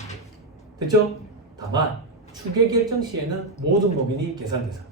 됐죠? 다만 추계 결정 시에는 모든 법인이 계산 대상.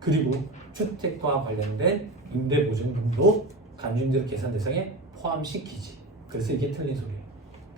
그리고 주택과 관련된 임대보증금도 간주임대료 계산 대상에 포함시키지. 그래서 이게 틀린 소리예요.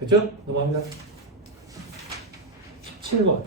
됐죠? 넘어갑니다. 17번.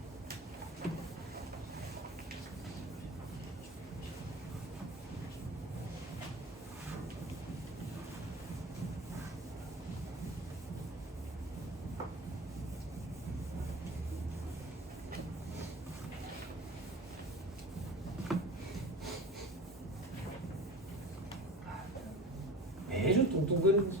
매주 뚱뚱거리면서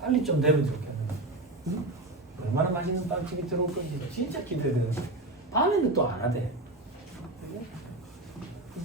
빨리 좀 되면 좋겠는데. 응? 얼마나 맛있는 빵집이 들어올 건지 진짜 기대되는데 밤에는 또 안 하대.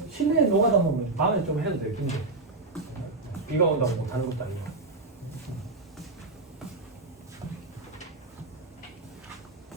실내에 노가다 보면 밤에 좀 해도 되겠는데 비가 온다고 못하는 것도 아니고.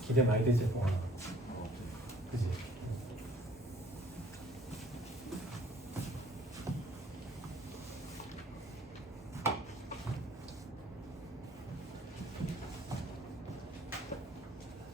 기대 많이 되지? 그지?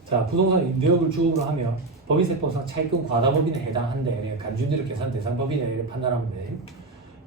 자, 부동산 임대업을 주업으로 하며 법인세법상 차입금 과다법인에 해당한데 간주임대료 계산 대상 법인에 판단하면 돼.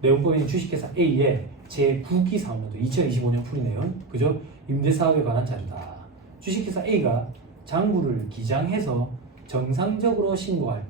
내용법인 주식회사 A의 제9기 사업연도 2025년 풀이네요. 그죠? 임대사업에 관한 자료다. 주식회사 A가 장부를 기장해서 정상적으로 신고할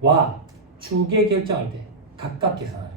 때와 추계 결정할 때 각각 계산하래.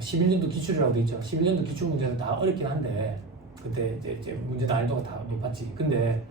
11년도 기출이라고 돼 있죠. 11년도 기출 문제는 다 어렵긴 한데 그때 이제 문제 난이도가 다 높았지. 근데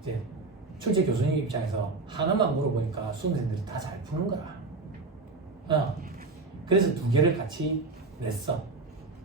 이제 출제 교수님 입장에서 하나만 물어보니까 수험생들이 다 잘 푸는 거야. 그래서 2개를 같이 냈어.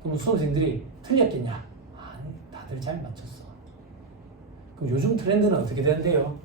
그럼 수험생들이 틀렸겠냐? 아니, 다들 잘 맞췄어. 그럼 요즘 트렌드는 어떻게 되는데요?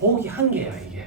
보기 1개야 이게.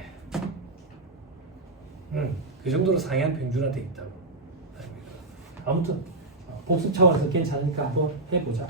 그 정도로 상향 평준화돼 있다고. 아무튼 복습 차원에서 괜찮으니까 한번 해보자.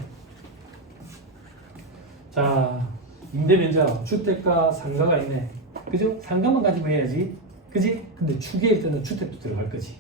자, 임대면적 주택가 상가가 있네. 그죠? 상가만 가지고 해야지. 그지? 근데 추계일 때는 주택도 들어갈 거지.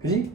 그지?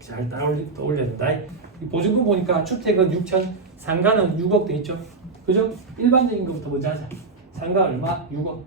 잘 떠올려야 된다. 보증금 보니까 주택은 6천, 상가는 6억 돼 있죠. 그죠? 일반적인 것부터 먼저 하자. 상가 얼마? 6억.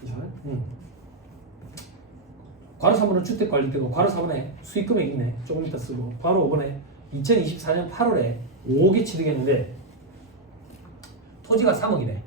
그죠? 괄호 3번은 주택 관리되고 괄호 4번에 수익금액 있네. 조금 이따 쓰고. 괄호 5번에 2024년 8월에 5억이 취득했는데 토지가 3억이네.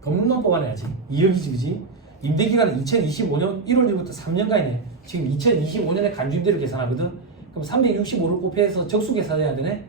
건물만 뽑아내야지. 2억이지, 그지? 임대기간은 2025년 1월 1일부터 3년간이네. 지금 2025년에 간주임대료 계산하거든. 그럼 365를 곱해서 적수 계산해야 되네.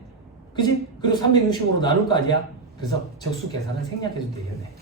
그지? 그리고 365로 나눌 거 아니야? 그래서 적수 계산은 생략해도 되겠네.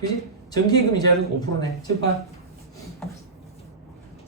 그지? 정기예금 이자율은 5%네. 칠판.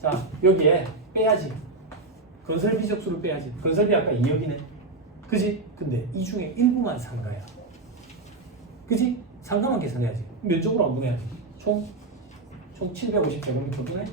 자, 여기에 빼야지. 건설비 적수를 빼야지. 건설비 아까 2억이네. 그지? 근데 이 중에 일부만 상가야. 그지? 상가만 계산해야지. 면적으로 안 분해야지. 총 750제곱미터분에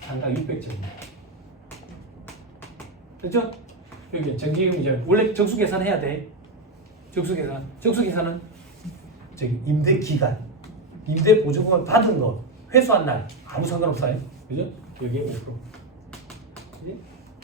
상가 600제곱미터. 됐죠? 여기 정기예금 이자 원래 적수 계산해야 돼. 적수 계산은 저기 임대 기간, 임대 보증금을 받은 거, 회수한 날 아무 상관없어요. 그죠? 여기에 5%.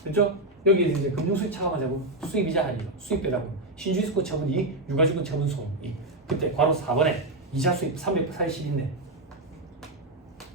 그렇죠? 여기 이제 금융수익 차감하자고 수입이자 할인, 수입 배당금, 신주입고 처분 2, 유가증권 처분 손 2. 그때 괄호 4번에 이자 수입 380 있네.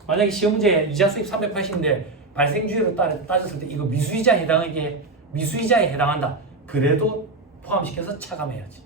만약에 시험 문제에 이자 수입 380인데 발생주의로 따졌을 때 이거 미수이자에 해당한다. 그래도 포함시켜서 차감해야지.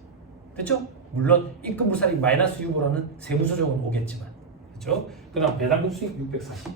됐죠? 물론 입금 불사익 마이너스 유보라는 세무조정은 오겠지만, 그렇죠? 그다음 배당금 수익 640.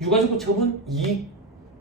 유가증권 처분 이익,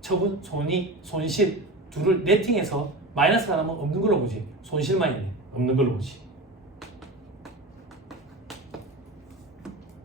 처분 손익, 손실 둘을 네팅해서 마이너스가 나면 없는 걸로 보지. 손실만 있네. 없는 걸로 보지.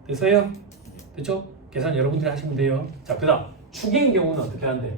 됐어요? 됐죠? 계산 여러분들이 하시면 돼요. 자, 그 다음 추계인 경우는 어떻게 하는데?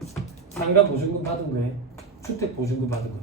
상가 보증금 받은 거에 주택 보증금 받은 거,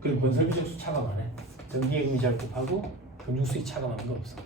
그리고 건설비 적수 차감 안 해. 전기예금 이자를 곱하고 금융수익 차감하는 거 없어.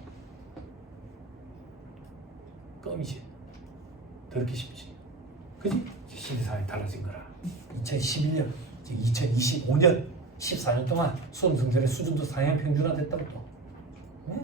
껌이지. 더럽게 쉽지. 그지? 시대상황이 달라진 거라. 2011년, 2025년 14년 동안 수험생들의 수준도 상향 평준화됐다고 또. 네?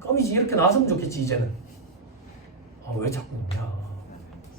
껌이지. 이렇게 나왔으면 좋겠지 이제는. 아, 왜 자꾸 그러냐.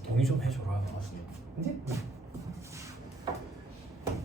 동의 좀 해줘라. 이제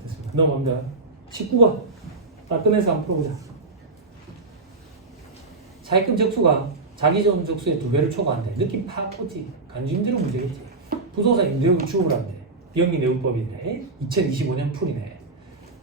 됐습니다. 넘어갑니다. 19번 딱 꺼내서 한번 풀어보자. 차입금 적수가 자기전 적수의 2배를 초과한대. 느낌 팍 오지. 간주임대로 문제겠지. 부동산 임대료를 주업을 한대. 비영리 내부법이네. 2025년 풀이네.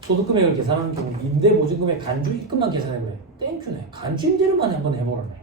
소득금액을 계산하는 경우 임대보증금의 간주 입금만 계산해보래. 땡큐네. 간주 임대료만 한번 해보라네.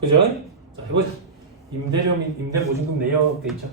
그죠? 자, 해보자. 임대료 및 임대보증금 내역 돼 있죠.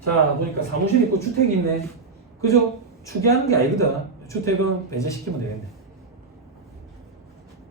자, 보니까 사무실 있고 주택이 있네. 그죠? 추계하는 게 아니거든. 주택은 배제시키면 되겠네.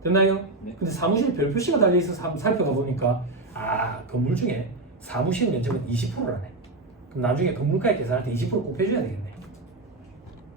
됐나요? 네. 근데 사무실 별 표시가 달려있어서 한번 살펴가 보니까 건물 중에 사무실 면적은 20%라네. 그럼 나중에 건물가액 계산할 때 20% 꼭 해줘야 되겠네.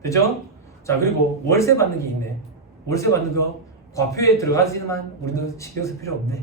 됐죠? 자, 그리고 월세 받는 게 있네. 월세 받는 거 과표에 들어가지만 우리는 신경 쓸 필요 없네.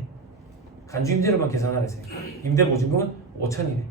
간주임대료만 계산하라 했으니까. 임대보증금은 5천이네.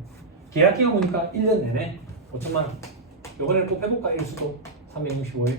계약기간 보니까 1년 내내 5천만 원. 요번에는 꼭 해볼까? 일수도 365일.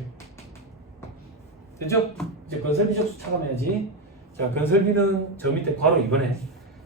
됐죠? 이제 건설비 적수 차감해야지. 자, 건설비는 저 밑에 괄호 2번에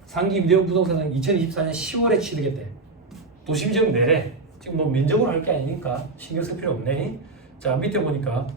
상기 임대용 부동산은 2024년 10월에 취득했대. 도시비적 내래. 지금 뭐 면적으로 할 게 아니니까 신경 쓸 필요 없네. 자, 밑에 보니까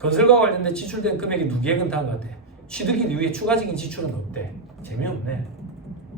건설과 관련된 지출된 금액이 두 개는 다음 것 같아. 취득일 이후에 추가적인 지출은 없대. 재미없네.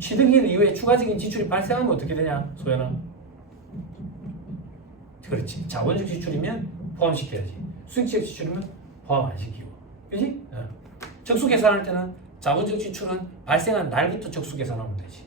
취득일 이후에 추가적인 지출이 발생하면 어떻게 되냐, 소연아? 그렇지. 자본적 지출이면 포함시켜야지. 수익적 지출이면 포함 안 시키고. 그지? 적수 계산할 때는 자본적 지출은 발생한 날부터 적수 계산하면 되지.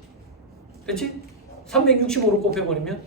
그렇지? 365로 곱해버리면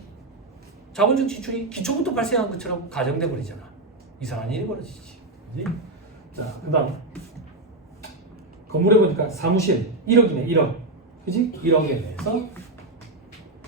자본적 지출이 기초부터 발생한 것처럼 가정돼 버리잖아. 이상한 일이 벌어지지. 그지? 자, 그 다음 건물에 보니까 사무실 1억이네. 1억. 그지? 1억에 대해서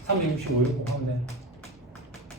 365를 곱하면 돼.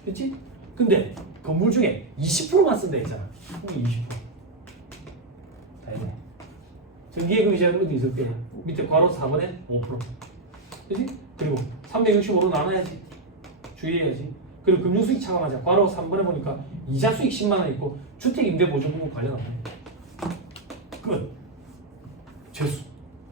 그치? 근데 건물 중에 20%만 쓴다 했잖아. 20%. 다 했네. 전기예금 이자는 어디 있을 거야? 밑에 괄호 4번에 5%. 그치? 그리고 365로 나눠야지. 주의해야지. 그리고 금융수익 차감하자. 괄호 3번에 보니까 이자 수익 10만 원 있고 주택임대보증금 관련 없네. 끝. 재수.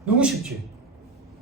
너무 쉽지?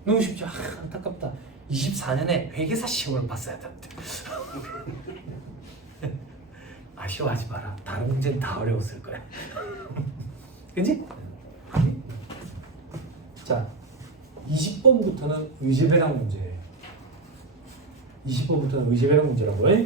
너무 쉽죠? 안타깝다. 24년에 회계사 시험을 봤어야 되는데. 아쉬워하지 마라. 다른 문제는 다 어려웠을 거야. 그치? 자, 20번부터는 의제배당 문제예요. 20번부터는 의제배당 문제라고 해.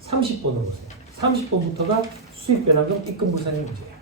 30번으로 보세요. 30번부터가 수입배당금 입금불산의 문제예요.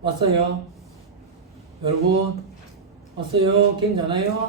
왔어요? 여러분 왔어요? 괜찮아요?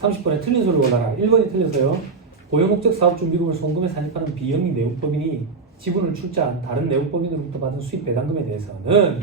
30번에 틀린 소리 올라라. 1번이 틀려서요. 고용목적 사업준비금을 송금에 산입하는 비영리 내국법인이 지분을 출자한 다른 내국법인으로부터 받은 수입배당금에 대해서는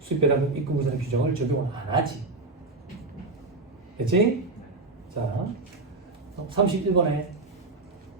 수입배당금 입금불산 규정을 적용을 안 하지. 됐지? 자, 31번에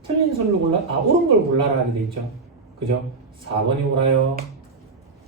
틀린 소리를 옳은 걸 골라라 하게 돼 있죠. 그죠? 4번이 옳아요.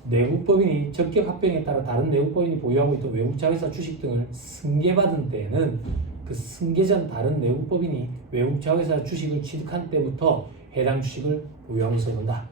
내국법인이 적격 합병에 따라 다른 내국법인이 보유하고 있던 외국 자회사 주식 등을 승계받은 때에는 그 승계 전 다른 내국법인이 외국 자회사 주식을 취득한 때부터 해당 주식을 보유하면서 본다.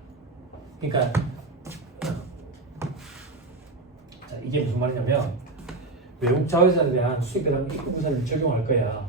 그러니까 자, 이게 무슨 말이냐면 외국 자회사에 대한 수익 배당 입금부사를 적용할 거야.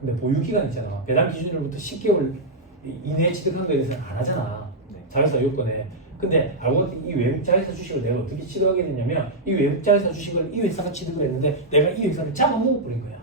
근데 보유 기간 있잖아. 배당 기준으로부터 10개월 이내에 취득한 거에 대해서는 안 하잖아. 네. 자회사 요건에. 근데 알고 봤더니 이 외국 자회사 주식을 내가 어떻게 취득하게 됐냐면 이 외국 자회사 주식을 이 회사가 취득을 했는데 내가 이 회사를 잡아먹어 버린 거야.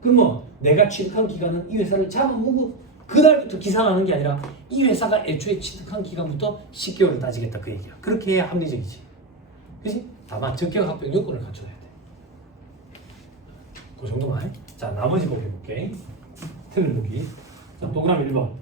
그러면 내가 취득한 기간은 이 회사를 잡아먹고 그날부터 기산하는 게 아니라 이 회사가 애초에 취득한 기간부터 10개월을 따지겠다 그 얘기야. 그렇게 해야 합리적이지. 그치? 다만 적격 합병 요건을 갖춰야 돼. 그 정도만. 자, 나머지 보기 해볼게. 틀린 보기. 자, 동그라미 1번.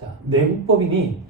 자, 내국법인이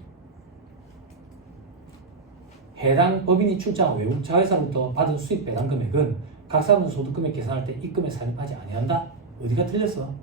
해당 법인이 출자한 외국 자회사로부터 받은 수익 배당 금액은 각 사람 소득금액 계산할 때 입금에 산입하지 아니한다. 어디가 틀렸어?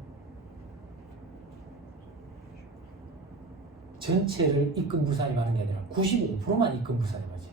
전체를 입금 불산입하는 게 아니라 95%만 입금 불산입하지.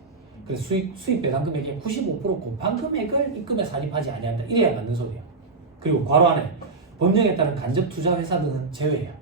그래서 수익 배당 금액의 95% 곱한 금액을 입금에 산입하지 아니한다. 이래야 맞는 소리야. 그리고 괄호 안에 법령에 따른 간접 투자 회사 등은 제외야.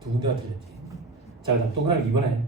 두 군데가 틀렸지. 자, 그다음 동그라미 2번에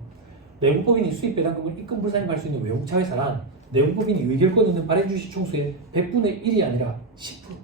내국법인이 수익 배당금을 입금 불산입할 수 있는 외국 자회사란 내국법인이 의결권 있는 발행 주식 총수의 100분의 1이 아니라 10%,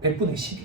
100분의 10이.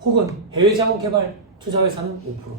혹은 해외 자본 개발 투자 회사는 5%.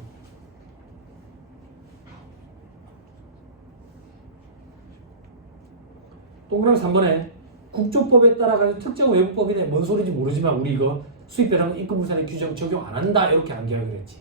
동그라미 3번에 국조법에 따라 가지고 특정 외국법인에 뭔 소리인지 모르지만 우리 이거 수익 배당 입금 불산의 규정 적용 안 한다 이렇게 암기하기로 그랬지.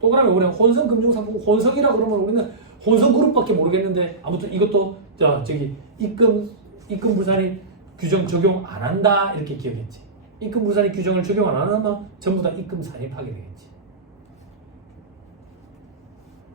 동그라미 5번에 혼성 금융상품 혼성이라 그러면 우리는 혼성 그룹밖에 모르겠는데 아무튼 이것도 저기 입금 불산이 규정 적용 안 한다 이렇게 기억했지. 입금 불산이 규정을 적용 안 하면 전부 다 입금 산입하게 되겠지.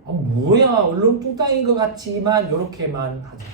아, 뭐야 언론 뚱땅인 것 같지만 이렇게만 하자.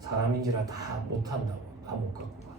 사람인지라 다 못한다고 다 못 갖고 가.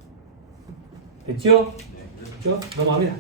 됐죠? 네. 됐죠? 넘어갑니다.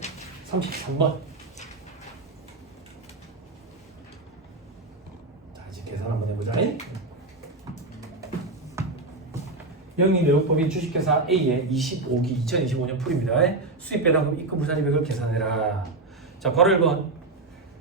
33번. 자 이제 계산 한번 해보자. 영리 내역법인 주식회사 A의 25기 2025년 풀입니다. 수익 배당금 입금 불산입액을 계산해라. 자, 괄호 1번.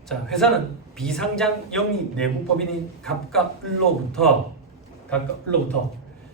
자, 회사는 비상장 영리 내국법인인 갑과 을로부터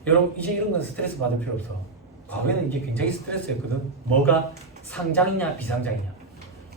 여러분 이제 이런 건 스트레스 받을 필요 없어. 과거에는 이게 굉장히 스트레스였거든. 뭐가 상장이냐 비상장이냐.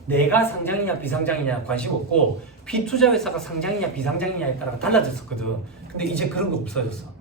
내가 상장이냐 비상장이냐 관심 없고 피투자 회사가 상장이냐 비상장이냐에 따라 달라졌었거든. 근데 이제 그런 거 없어졌어.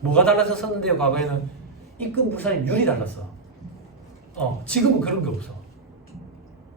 뭐가 달라졌었는데요? 과거에는 입금 불산입률이 달랐어. 지금은 그런 게 없어.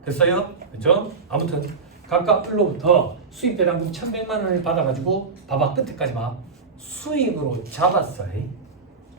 됐어요? 그렇죠? 아무튼 각각 을로부터 수익 배당금 1,100만 원을 받아가지고 봐봐 끝에까지 봐. 수익으로 잡았어.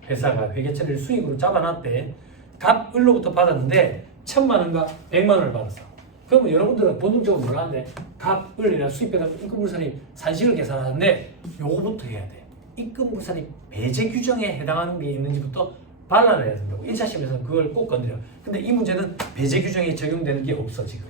회사가 회계처리를 수익으로 잡아놨대. 갑 을로부터 받았는데 1,000만 원과 100만 원을 받았어. 그러면 여러분들은 본능적으로 몰랐는데 갑 을이나 수익 배당금 입금 불산입 산식을 계산하는데 요거부터 해야 돼. 입금 불산입 배제 규정에 해당하는 게 있는지부터 발라내야 된다고. 1차 시험에서는 그걸 꼭 건드려. 근데 이 문제는 배제 규정에 적용되는 게 없어 지금.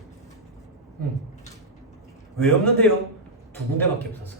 왜 없는데요? 두 군데밖에 없어서.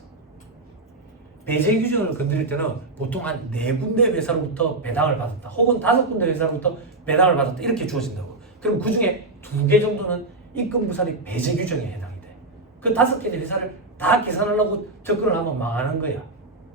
배제 규정을 건드릴 때는 보통 한 4군데 회사로부터 배당을 받았다. 혹은 5군데 회사로부터 배당을 받았다. 이렇게 주어진다고. 그럼 그 중에 2개 정도는 입금 불산입 배제 규정에 해당이 돼. 그 5개의 회사를 다 계산하려고 접근을 하면 망하는 거야.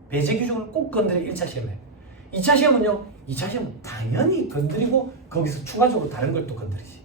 배제 규정을 꼭 건드려 1차 시험에. 2차 시험은요. 2차 시험은 당연히 건드리고 거기서 추가적으로 다른 걸 또 건드리지.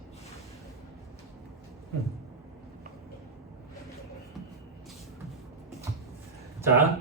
자,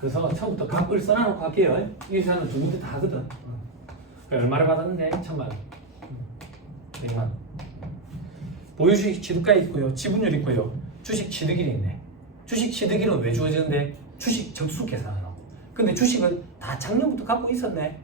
그래서 처음부터 각을 써놔놓고 할게요. 이 회사는 두 군데 다 하거든. 그러니까 얼마를 받았는데? 1,000만 원. 100만 원. 보유주식 취득가액 있고요. 지분율 있고요. 주식 취득일이 있네. 주식 취득일은 왜 주어지는데? 주식 적수 계산하라고. 근데 주식은 다 작년부터 갖고 있었네.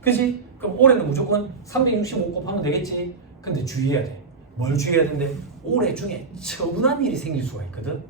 그치? 그럼 올해는 무조건 365 곱하면 되겠지? 근데 주의해야 돼. 뭘 주의해야 되는데? 올해 중에 처분한 일이 생길 수가 있거든?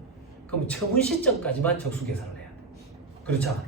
그럼 처분 시점까지만 적수 계산을 해야 돼. 그렇잖아.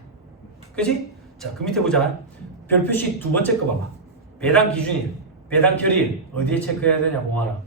그지? 자, 그 밑에 보자. 별표시 두 번째 거 봐봐. 배당 기준일, 배당 결의일 어디에 체크해야 되냐 공하나?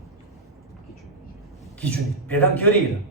기준일. 배당 결의일은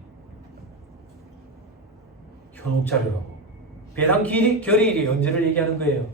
현혹 자료라고. 배당 결의일이 언제를 얘기하는 거예요?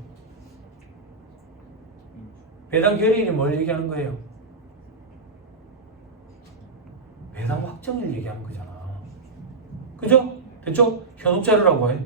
배당 결의일이 뭘 얘기하는 거예요? 배당 확정일 얘기하는 거잖아. 그죠? 됐죠? 현혹 자료라고 해.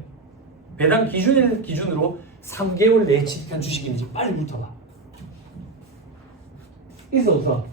배당 기준일 기준으로 3개월 내에 취득한 주식인지 빨리 훑어봐. 있어 없어?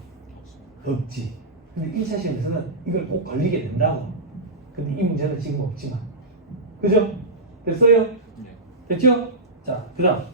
없지. 근데 1차 시험에서는 이걸 꼭 걸리게 된다고. 근데 이 문제는 지금 없지만. 그죠? 됐어요? 네. 됐죠? 자, 그 다음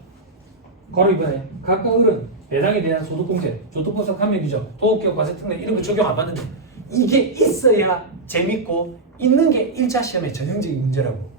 바로 이번에 각각 을은 배당에 대한 소득공제, 소득분석 감면 규정, 도덕기업 과세특례 이런 거 적용 안 받는데 이게 있어야 재밌고 있는 게 1차 시험의 전형적인 문제라고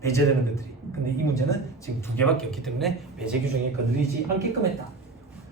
배제되는 것들이. 근데 이 문제는 지금 2개밖에 없기 때문에 배제 규정에 건드리지 않게끔 했다.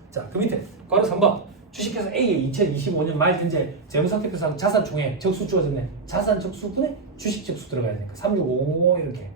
자, 그 밑에 괄호 3번 주식회사 A의 2025년 말 현재 재무상태표상 자산총액 적수 주어졌네. 자산 적수분에 주식 적수 들어가야 되니까 36500 이렇게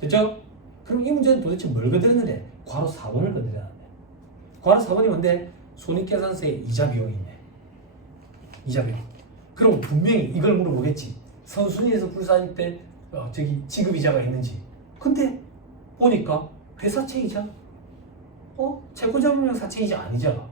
됐죠? 그럼 이 문제는 도대체 뭘 건드렸는데? 괄호 4번을 건드렸는데. 괄호 4번이 뭔데? 손익계산서의 이자 비용이 있네. 이자 비용. 그럼 분명히 이걸 물어보겠지. 선순위에서 불산일 때 저기 지급이자가 있는지. 근데 보니까 회사채 이자, 채권자금융 사채이자 아니잖아.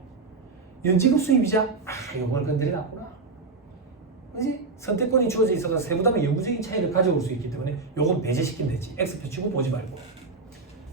연지급 수입이자, 요걸 건드려놨구나. 그지? 선택권이 주어져 있어서 세부담의 영구적인 차이를 가져올 수 있기 때문에 요건 배제시키면 되지. X표 치고 보지 말고.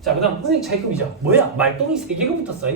자, 그 다음 은행 차입금이자. 뭐야? 말똥이 3개가 붙었어.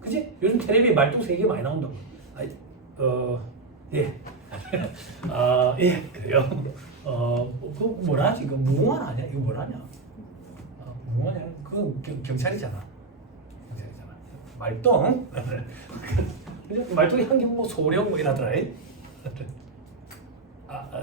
그지? 요즘 텔레비에 말똥 3개 많이 나온다고. 예. 예, 그래요. 그 뭐라 지금 무공한 아니야? 이거 뭐라냐? 무공하냐? 그건 경찰이잖아. 경찰이잖아. 말똥. 말똥이 한 개 뭐 소령 뭐 이러더라.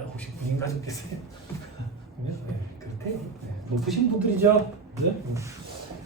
혹시 군인 가족 계세요? 네, 그렇대요. 네, 높으신 분들이죠. 네?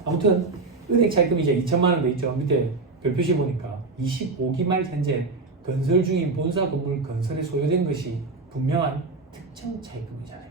아무튼 은행 차입금 이제 2천만 원 돼 있죠. 밑에 별표시 보니까 25기 말 현재 건설 중인 본사 건물 건설에 소요된 것이 분명한 특정 차입금이잖아요.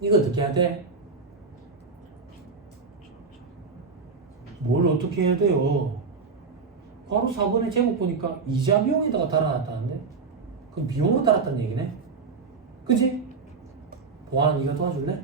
이거 어떻게 해야 돼? 뭘 어떻게 해야 돼요? 바로 4번의 제목 보니까 이자 비용에다가 달아놨다는데? 그럼 비용으로 달았다는 얘기네? 그치? 보안은 네가 도와줄래?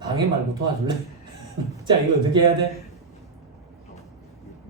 방해 말고 도와줄래? 자, 이거 어떻게 해야 돼?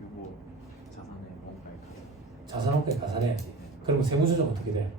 유보 자산의 뭔가에 자산업계에 가산해야지. 그러면 세무조정 어떻게 돼?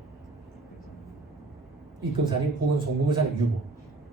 입금산입 혹은 송금산입 유보.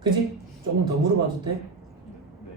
그치? 조금 더 물어봐도 돼? 네.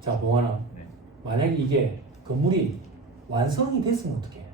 자, 봉환아. 네. 만약에 이게 건물이 완성이 됐으면 어떡해?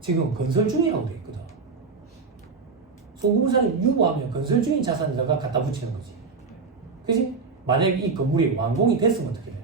지금 건설 중이라고 돼 있거든. 송금산입 유보하면 건설 중인 자산에다가 갖다 붙이는 거지. 그치? 만약에 이 건물이 완공이 됐으면 어떻게 돼?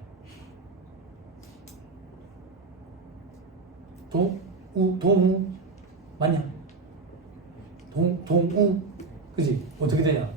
동우 맞냐? 동우 그지? 어떻게 되냐?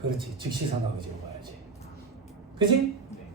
그렇지, 즉시상각 의제로 봐야지. 그지? 네.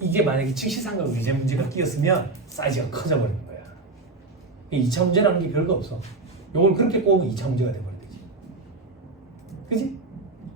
이게 만약에 즉시상각 의제 문제가 끼었으면 사이즈가 커져버리는 거야. 이 2차 문제라는 게 별거 없어. 요걸 그렇게 꼬으면 2차 문제가 돼버리는 거지. 그지?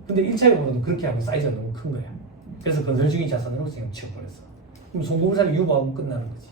근데 1차 경우는 그렇게 하면 사이즈가 너무 큰 거야. 그래서 건설 중인 자산으로 그냥 치워버렸어. 그럼 송금산을 유보하고 끝나는 거지.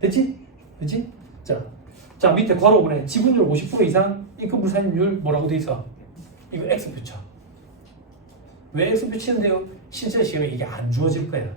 됐지? 됐지? 자 밑에 괄호 보내. 지분율 50% 이상 입금물 산입률 뭐라고 돼 있어? 이거 X표 쳐. 왜 X표 치는데요? 실제 시험에 이게 안 주어질 거야.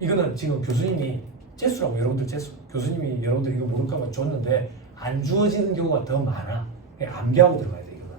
이거는 지금 교수님이 재수라고, 여러분들 재수. 교수님이 여러분들 이거 모를까봐 줬는데 안 주어지는 경우가 더 많아. 그냥 암기하고 들어가야 돼, 이거는.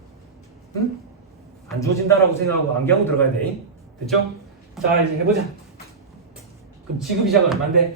응? 안 주어진다라고 생각하고 암기하고 들어가야 돼. 됐죠? 자, 이제 해보자. 그럼 지급이자가 얼마인데?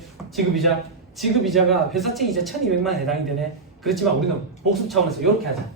지급이자가 회사채 이자 1200만 원 해당이 되네. 그렇지만 우리는 복습 차원에서 이렇게 하자.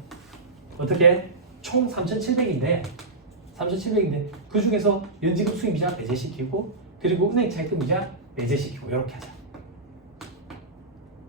어떻게? 총 3700인데 그 중에서 연지급 수입이자 배제시키고 그리고 은행 차입금이자 배제시키고 이렇게 하자.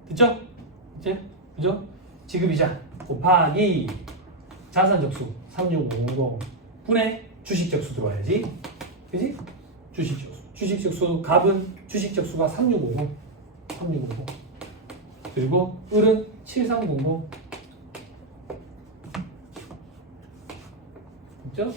됐죠? 이제 그죠? 지급이자 곱하기 자산적수 36500 분의 주식적수 들어와야지. 그지? 주식적수 값은 주식적수가 3650 그리고 을은 7300 그죠?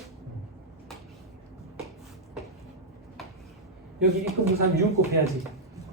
여기 입금 부산 유급 해야지.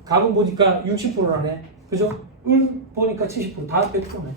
갑은 보니까 60%라네. 그죠? 을 보니까 70%다 100%네.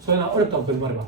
소연아 어렵다고 거짓말 해봐.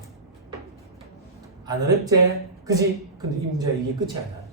안 어렵지? 그지? 근데 이 문제가 이게 끝이 아니야.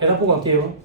해답 보고 갈게요.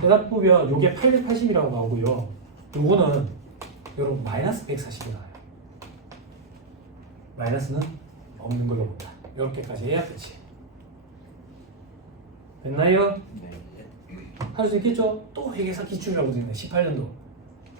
해답 보면 요게 880이라고 나오고요. 요거는 여러분 마이너스 140이 나와요. 마이너스는 없는 걸로 본다. 이렇게까지 해야 끝이. 됐나요? 네. 할 수 있겠죠? 또 회계사 기출이라고 되어 있네. 18년도.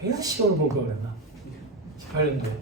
회계사 시험을 볼 걸 그랬나? 18년도에.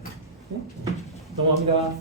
응? 넘어갑니다.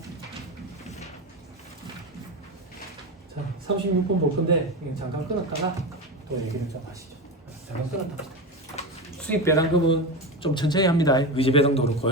자, 36번 볼 건데 이거 잠깐 끊었다가 또 얘기를 좀 하시죠. 잠깐 끊었다 합시다. 수익 배당금은 좀 천천히 합니다. 위지 배당도 그렇고.